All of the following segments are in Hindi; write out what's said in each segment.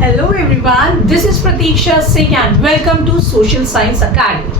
Hello everyone, this is Pratiksha Singh and welcome to Social Science Academy.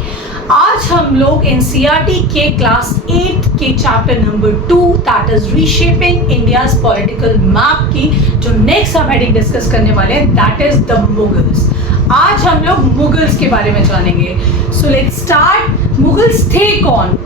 आज हम लोग NCERT के क्लास 8 के chapter number 2 that is reshaping India's political map की जो नेक्स्ट हम हेडिंग डिस्कस करने वाले हैं दैट इज द मुगल्स। आज हम लोग मुगल्स के बारे में जानेंगे। So let's start. मुगल्स थे कौन?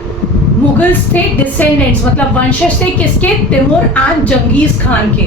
मुगल्स थे डिसेंडेंट्स, मतलब वंशज थे किसके? तिमूर एंड जंगीज खान के,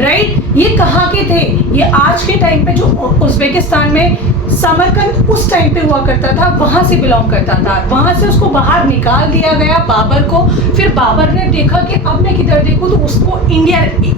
राइट। ये कहाँ के थे? ये आज के टाइम पे जो उज्बेकिस्तान में समरकंद उस टाइम पे हुआ करता था वहां से बिलोंग करता था। वहां से उसको बाहर निकाल दिया गया बाबर को। फिर बाबर ने देखा कि अब मैं किधर देखूं, तो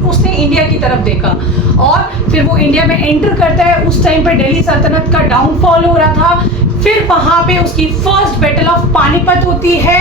उसने इंडिया की तरफ देखा और फिर वो इंडिया में एंटर करता है। उस टाइम पे दिल्ली सल्तनत का डाउनफॉल हो रहा था। फिर वहां पे उसकी फर्स्ट बैटल ऑफ पानीपत होती है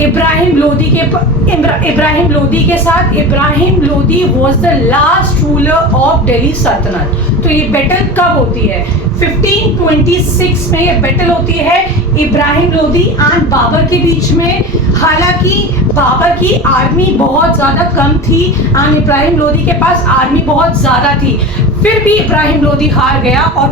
इब्राहिम लोदी के साथ। Ibrahim Lodi was the last ruler of Delhi सल्तनत। तो ये बैटल कब होती है? 1526 में ये बैटल होती है इब्राहिम लोदी एंड बाबर के बीच में। हालांकि बाबर की आर्मी बहुत ज़्यादा कम थी एंड इब्राहिम लोदी के पास आर्मी बहुत ज़्यादा थी। फिर भी इब्राहिम लोदी हार गया और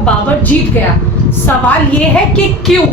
बाबर जीत गया। सवाल ये है कि क्यों?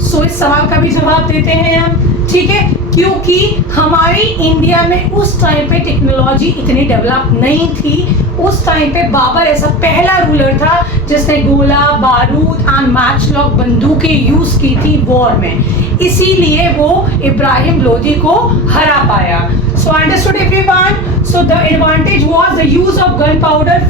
सो इस सवाल का भी जवाब देते हैं हम, ठीक है। क्योंकि हमारी इंडिया में उस टाइम पे टेक्नोलॉजी इतनी डेवलप नहीं थी। उस टाइम पे बाबर ऐसा पहला रूलर था जिसने गोला बारूद एंड मैच लॉक बंदूकें यूज की थी वॉर में, इसीलिए वो इब्राहिम लोदी को हरा पाया। So understood everyone? So the advantage was the use of gun powder,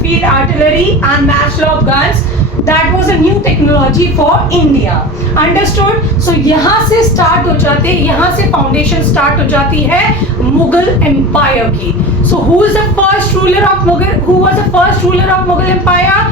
field artillery and match lock guns. That was a new technology for India. Understood? So यहाँ से स्टार्ट हो जाते, यहाँ से फाउंडेशन स्टार्ट हो जाती है मुगल एम्पायर की। So who is the first ruler of Mughal? Who was the first ruler of Mughal Empire?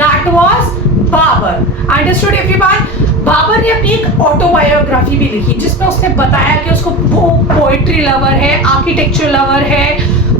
That was Babur. Understood everyone? Babur ने अपनी एक ऑटोबायोग्राफी भी लिखी जिसमें उसने बताया कि उसको वो पोएट्री लवर है, आर्किटेक्चर लवर है,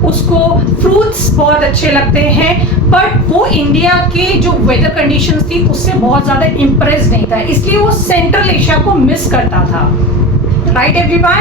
उसको फ्रूट्स बहुत अच्छे लगते हैं, बट वो इंडिया के जो वेदर कंडीशंस थी उससे बहुत ज़्यादा इम्प्रेस नहीं था, इसलिए वो सेंट्रल एशिया को मिस करता था, राइट एवरीवन।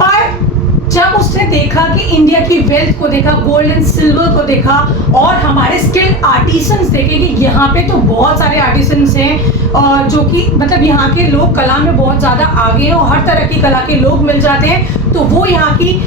पर जब उसने देखा कि इंडिया की वेल्थ को देखा, गोल्ड एंड सिल्वर को देखा और हमारे स्किल्ड आर्टिसंस देखे कि यहाँ पे तो बहुत सारे आर्टिसंस हैं और जो कि मतलब यहाँ के लोग कला में बहुत ज़्यादा आगे हैं और हर तरह की कला के लोग मिल जाते हैं, तो वो यहाँ की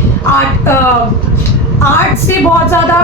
आर्ट से बहुत ज़्यादा,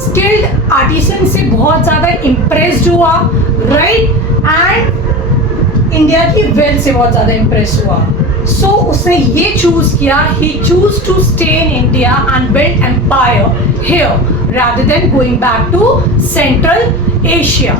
स्किल्ड आर्टिसन से बहुत ज़्यादा इम्प्रेस्ड हुआ, राइट, एंड इंडिया की वेल्थ से बहुत ज़्यादा इम्प्रेस हुआ। सो उसने ये चूज किया, he choose to stay in India and build empire here rather than going back to central Asia.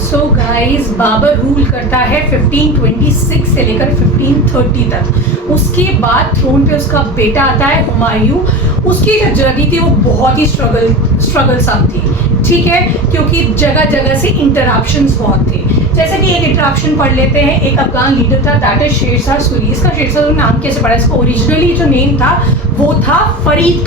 So guys, Babur rule करता है 1526 से लेकर 1530 तक। उसके बाद थ्रोन पे उसका बेटा आता है हुमायूं। उसकी जो जर्नी थी वो बहुत ही स्ट्रगलसम थी, ठीक है, क्योंकि जगह जगह से इंटरप्शंस बहुत थे। जैसे कि एक इंटरप्शन पढ़ लेते हैं। एक अफगान लीडर था दैट इज शेरशाह सूरी। इसका शेरशाह सूरी नाम कैसे पड़ा? इसका ओरिजिनली जो नेम था वो था फरीद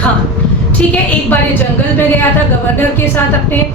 खान, ठीक है। एक बार ये जंगल में गया था गवर्नर के साथ, अपने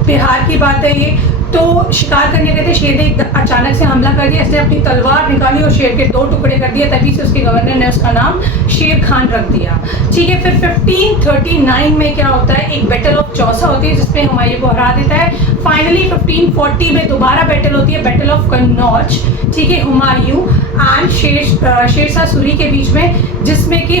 बिहार की बात है ये, तो शिकार करने गए थे। शेर ने अचानक से हमला कर दिया, इसने अपनी तलवार निकाली और शेर के 2 टुकड़े कर दिए, तभी से उसके गवर्नर ने उसका नाम शेर खान रख दिया, ठीक है। फिर 1539 में क्या होता है, एक बैटल ऑफ चौसा होती है जिसमें हुमायूं को हरा देता है। फाइनली 1540 में दोबारा बैटल होती है, बैटल ऑफ कन्नौज, ठीक है, हुमायूं एंड शेरशाह सूरी के बीच में, जिसमें कि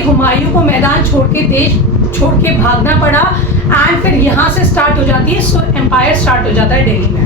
हुमायूं को मैदान छोड़ के भागना पड़ा एंड फिर यहाँ से स्टार्ट हो जाती है एम्पायर स्टार्ट हो जाता है दिल्ली में।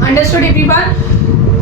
Understood everyone?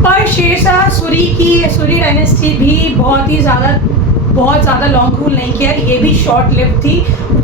पर शेरशाह सूरी की सूरी डायनेस्टी भी बहुत ज़्यादा लॉन्ग रूल नहीं किया, ये भी शॉर्ट लिव थी।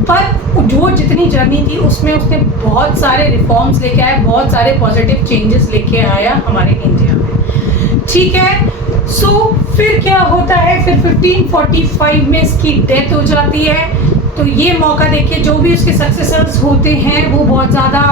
पर जो जितनी जर्नी थी उसमें उसने बहुत सारे रिफॉर्म्स लेके आया, बहुत सारे पॉजिटिव चेंजेस लेके आया हमारे इंडिया में, ठीक है। सो फिर क्या होता है, फिर 1545 में इसकी डेथ हो जाती है। तो ये मौका देखिए, जो भी उसके सक्सेसर्स होते हैं वो बहुत ज़्यादा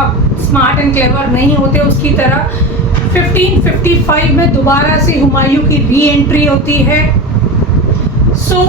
स्मार्ट एंड क्लेवर नहीं होते उसकी तरह। 1555 में दोबारा से हुमायूं की री एंट्री होती है। सो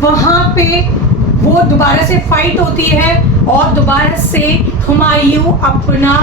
वहाँ पे वो दोबारा से फाइट होती है और दोबारा से हुमायूं अपना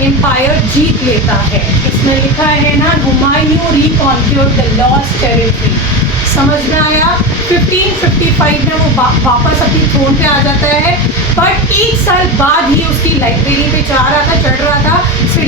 एम्पायर जीत लेता है। इसमें लिखा है ना, हुमायूं रिकॉन्क्यूर्ड द लॉस्ट टेरिटरी। समझ में आया? 1555 में वो वापस अपनी थ्रोन पे आ जाता है, बट 1 साल बाद ही उसकी लाइब्रेरी पे चढ़ रहा था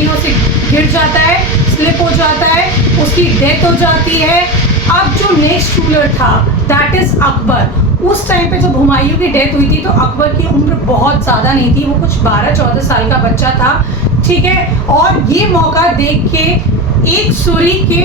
सीढ़ियों से गिर जाता है, स्लिप हो जाता है, उसकी डेथ हो जाती है। अब जो नेक्स्ट रूलर था दैट इज अकबर। उस टाइम पे जब हुमायूं की डेथ हुई थी तो अकबर की उम्र बहुत ज़्यादा नहीं थी, वो कुछ 12-14 साल का बच्चा था, ठीक है। और ये मौका देख के एक सूरी के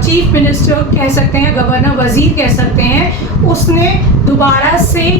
चीफ मिनिस्टर कह सकते हैं, गवर्नर वजीर कह सकते हैं, उसने दोबारा से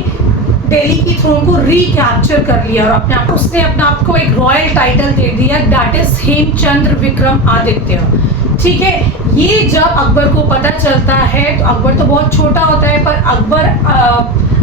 दिल्ली की थ्रोन को रिकैप्चर कर लिया और उसने अपना आप को एक रॉयल टाइटल दे दिया, दैट इज हेमचंद्र विक्रम आदित्य, ठीक है। ये जब अकबर को पता चलता है तो अकबर तो बहुत छोटा होता है, पर अकबर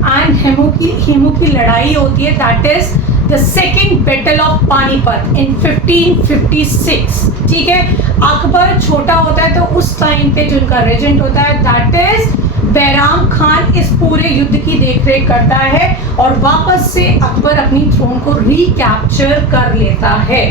एंड हेमू की लड़ाई होती है, that is the second battle of Panipat in 1556, ठीक है। अकबर छोटा होता है तो उस टाइम पे जो उनका रेजेंट होता है दैट इज बैराम खान इस पूरे युद्ध की देखरेख करता है और वापस से अकबर अपनी थ्रोन को रिकैप्चर कर लेता है।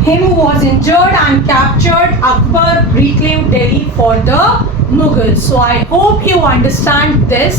Hemu was injured and captured. Akbar reclaimed Delhi for the Mughals. So I hope you understand this.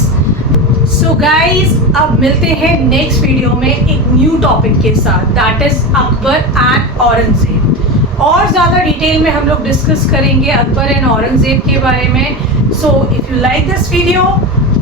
So guys, अब मिलते हैं नेक्स्ट वीडियो में एक न्यू टॉपिक के साथ, that is Akbar and Aurangzeb. और ज़्यादा डिटेल में हम लोग डिस्कस करेंगे अकबर एंड औरंगजेब के बारे में। So if you like this video,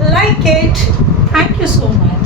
like it. Thank you so much.